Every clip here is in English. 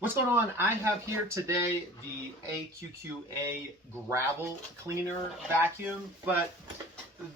What's going on? I have here today the AQQA gravel cleaner vacuum, but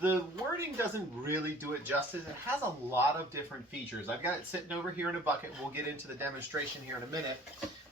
the wording doesn't really do it justice. It has a lot of different features. I've got it sitting over here in a bucket. We'll get into the demonstration here in a minute.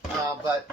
But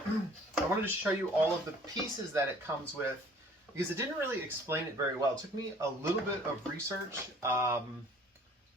I wanted to show you all of the pieces that it comes with because it didn't really explain it very well. It took me a little bit of research,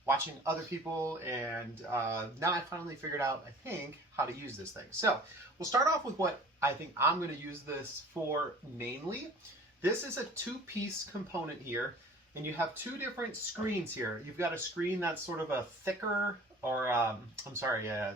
watching other people, and now I finally figured out, I think, how to use this thing. So we'll start off with what I think I'm going to use this for mainly. This is a two-piece component here, and you have two different screens here. You've got a screen that's sort of a thicker, or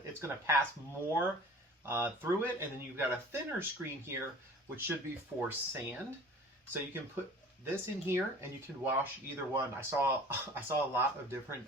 it's going to pass more through it, and then you've got a thinner screen here, which should be for sand. So you can put this in here and you can wash either one. I saw a lot of different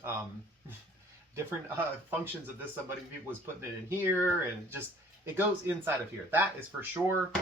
functions of this. Somebody was putting it in here, and just it goes inside of here. That is for sure.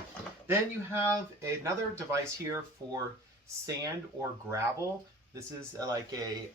Then you have another device here for sand or gravel. This is like a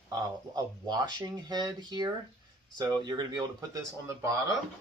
washing head here. So you're going to be able to put this on the bottom.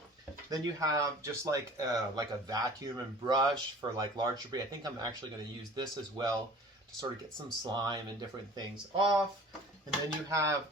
Then you have just like a vacuum and brush for like large debris. I think I'm actually going to use this as well to sort of get some slime and different things off. And then you have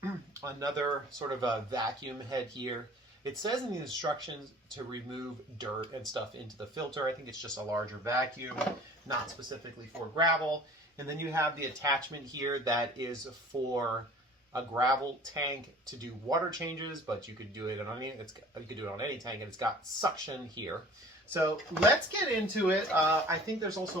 another sort of a vacuum head here. It says in the instructions to remove dirt and stuff into the filter. I think it's just a larger vacuum, not specifically for gravel. And then you have the attachment here that is for a gravel tank to do water changes, but you could do it on any tank, and it's got suction here. So let's get into it. I think there's also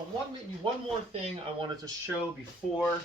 one more thing I wanted to show before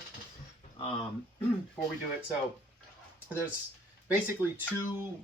we do it. So there's basically two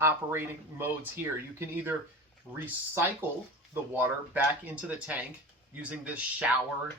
operating modes here. You can either recycle the water back into the tank using this shower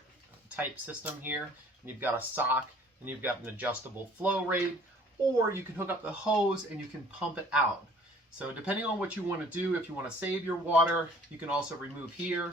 type system here. And you've got a sock and you've got an adjustable flow rate, or you can hook up the hose and you can pump it out. So depending on what you want to do, if you want to save your water, you can also remove here.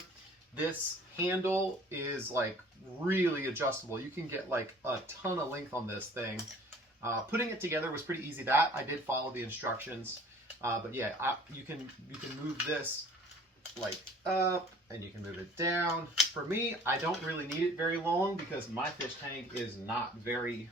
This handle is like really adjustable. You can get like a ton of length on this thing. Putting it together was pretty easy. That I did follow the instructions, but yeah, you can move this like up and you can move it down. For me, I don't really need it very long because my fish tank is not very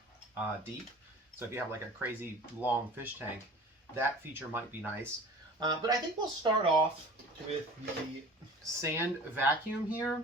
deep. So if you have like a crazy long fish tank, that feature might be nice. But I think we'll start off with the sand vacuum here.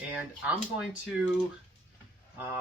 And I'm going to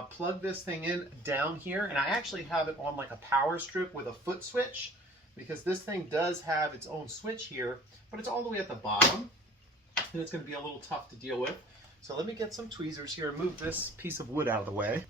plug this thing in down here. And I actually have it on like a power strip with a foot switch, because this thing does have its own switch here, but it's all the way at the bottom. And it's going to be a little tough to deal with. So let me get some tweezers here and move this piece of wood out of the way.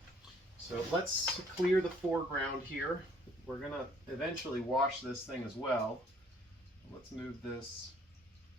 So let's clear the foreground here. We're going to eventually wash this thing as well. Let's move this.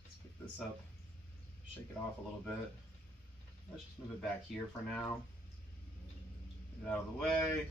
Let's pick this up, shake it off a little bit. Let's just move it back here for now. Get it out of the way.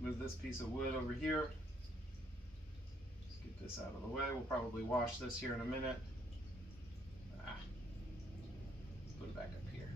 Move this piece of wood over here. Let's get this out of the way. We'll probably wash this here in a minute. Let's put it back up here.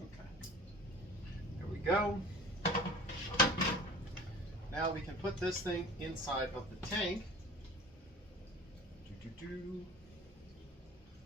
Okay. There we go. Now we can put this thing inside of the tank.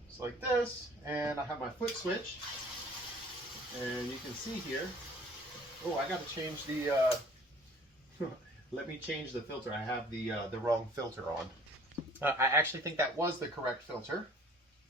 Just like this. And I have my foot switch. And you can see here. Oh, I got to change the. Let me change the filter. I have the wrong filter on. I actually think that was the correct filter.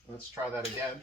Let's try that again.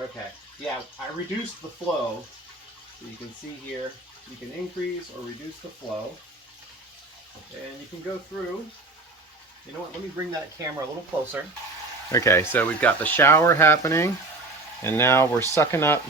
Okay. Yeah, I reduced the flow. So you can see here, you can increase or reduce the flow. And you can go through. You know what, let me bring that camera a little closer. Okay, so we've got the shower happening, and now we're sucking up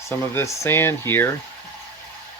some of this sand here.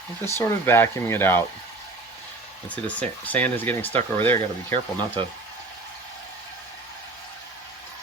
We're just sort of vacuuming it out. You can see the sand is getting stuck over there. Got to be careful not to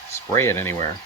spray it anywhere.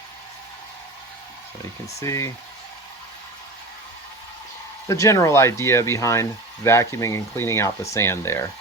So you can see the general idea behind vacuuming and cleaning out the sand there.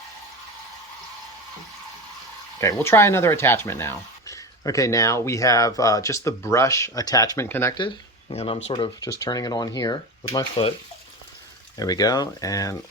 Okay, we'll try another attachment now. Okay, now we have just the brush attachment connected, and I'm sort of just turning it on here with my foot. There we go, and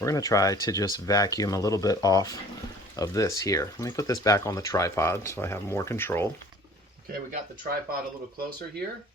we're going to try to just vacuum a little bit off of this here. Let me put this back on the tripod so I have more control. Okay, we got the tripod a little closer here.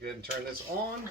Go ahead and turn this on.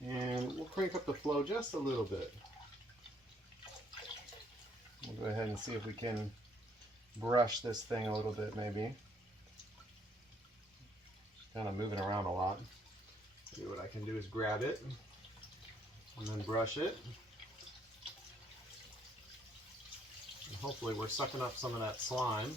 And we'll crank up the flow just a little bit. We'll go ahead and see if we can brush this thing a little bit maybe. Just kind of moving around a lot. See what I can do is grab it and then brush it. And hopefully we're sucking up some of that slime.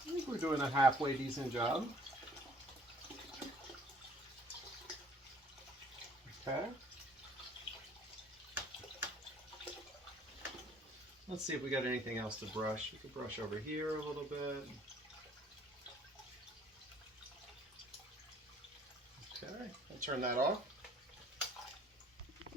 I think we're doing a halfway decent job. Okay. Let's see if we got anything else to brush. We could brush over here a little bit. Okay, I'll turn that off.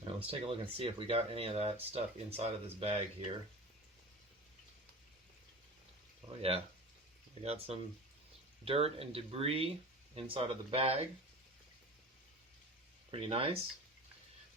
Now let's take a look and see if we got any of that stuff inside of this bag here. Oh yeah. We got some dirt and debris inside of the bag. Pretty nice.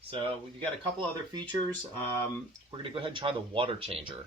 So we got a couple other features. We're going to go ahead and try the water changer.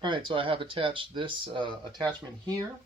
All right, so I have attached this attachment here.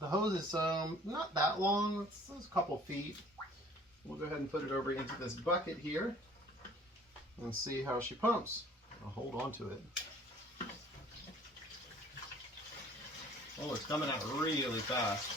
The hose is not that long. It's a couple feet. We'll go ahead and put it over into this bucket here and see how she pumps. I'll hold on to it. Oh, it's coming out really fast.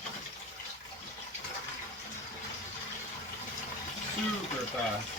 Super fast.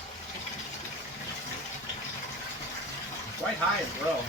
Quite high as well.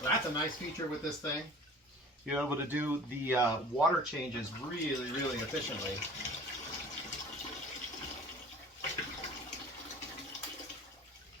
That's a nice feature with this thing. You're able to do the water changes really, really efficiently.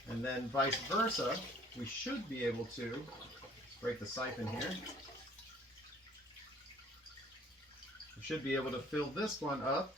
And then vice versa, we should be able to, let's break the siphon here. We should be able to fill this one up,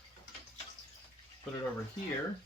put it over here.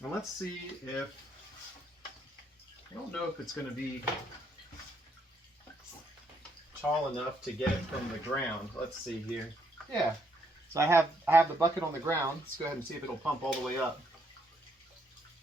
And let's see if, I don't know if it's going to be tall enough to get it from the ground. Let's see here. Yeah, so I have the bucket on the ground. Let's go ahead and see if it'll pump all the way up.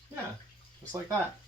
Yeah. Just like that.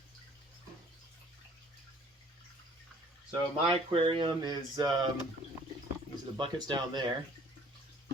So my aquarium is, these are the buckets down there.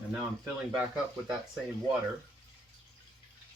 And now I'm filling back up with that same water.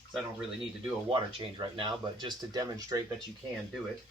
So I don't really need to do a water change right now, but just to demonstrate that you can do it.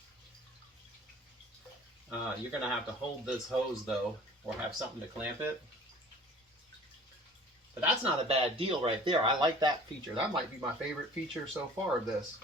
You're going to have to hold this hose though, or have something to clamp it. But that's not a bad deal right there. I like that feature. That might be my favorite feature so far of this.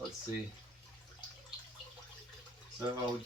Let's see. So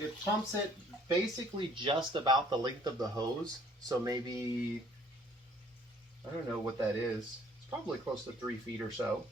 it pumps it basically just about the length of the hose. So maybe, I don't know what that is. It's probably close to 3 feet or so.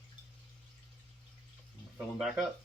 Fill them back up.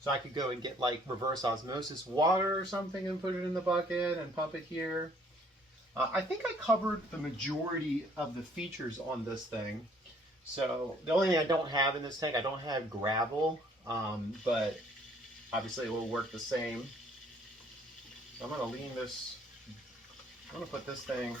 So I could go and get like reverse osmosis water or something and put it in the bucket and pump it here. I think I covered the majority of the features on this thing. So the only thing I don't have in this tank, I don't have gravel, but obviously it will work the same. So I'm going to lean this, I'm going to put this thing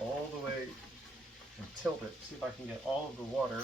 all the way and tilt it, see if I can get all of the water.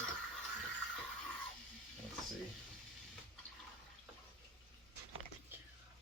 Let's see.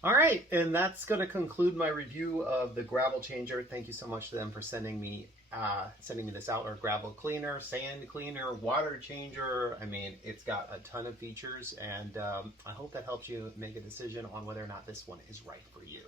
All right, and that's going to conclude my review of the gravel changer. Thank you so much to them for sending me this out. Or gravel cleaner, sand cleaner, water changer. I mean, it's got a ton of features, and I hope that helps you make a decision on whether or not this one is right for you.